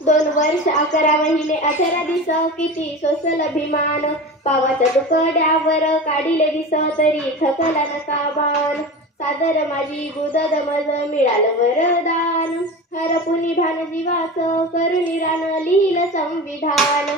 2 वर्ष 11 महिने 18 दिस किती सोसल अभिमान पावाच्या तुकड्यावर काढिले दिस तरी थकला नका बाण सादर माझी गुदद मज मिळालं वरदान हरपुनी भान जीवाचं करुणी रान लिहिलं संविधान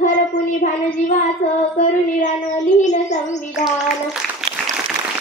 हरपुनी भान जीवाचं करुणी रान लिहिलं संविधान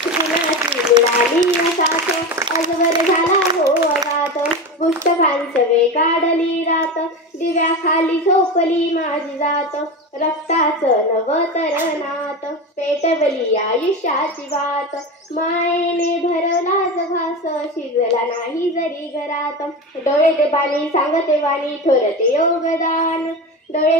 कुणाची मिळाली साथ अजवर झाला हो अगात पुस्तकांचवे काढली रात दिव्याखाली झोपली माझी जात रक्ताचं नवतरणात पेटवली आयुष्याची वात मायेने भरलाच घास शिजला नाही जरी घरात डोळे ते पाणी सांगते वाणी थोरते योगदान डोळे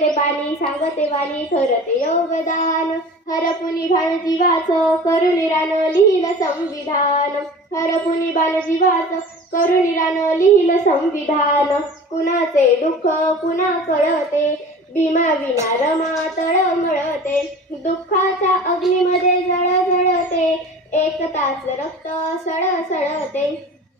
ते पाणी सांगते वाणी थोरते योगदान हरपुनी भान जीवाचं करुणी रान लिहिलं संविधान हरपुनी भान जीवाचं करुणी रान लिहिलं संविधान कुणाचे दुःख कुणा कळते भीमा विना रमा तळमळते दुःखाच्या अग्नीमध्ये जळजळते एकताच रक्त सळसळते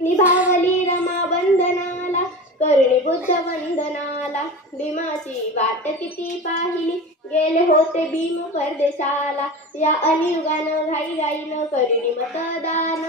निभावली रमा बंधनाला करणी बुद्ध वंदनाला भीमाची वाट किती पाहिली गेले होते भीम परदेशाला या अनियुगानं घाईघाईनं करुणी मतदान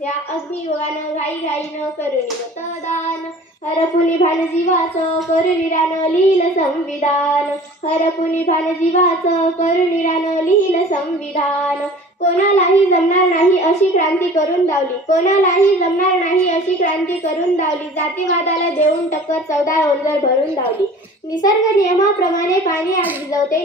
या अग्नियुगानं घाईघाईनं करुणी मतदान हरपुनी भान जीवाचं करुणी रान लिहिलं संविधान हरपुनी भान जीवाचं करुणी रान लिहिलं संविधान कोणालाही जमणार नाही अशी क्रांती करून दावली कोणालाही जमणार नाही अशी क्रांती करून दावली जातीवादाला देऊन टक्कर 14 ओंजळ भरून दावली निसर्ग नियमाप्रमाणे पाणी आग विझवते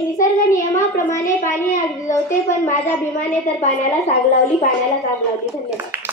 निसर्ग नियमाप्रमाणे पाणी आग विझवते पण माझ्या भीमाने तर पाण्याला साग लावली धन्यवाद.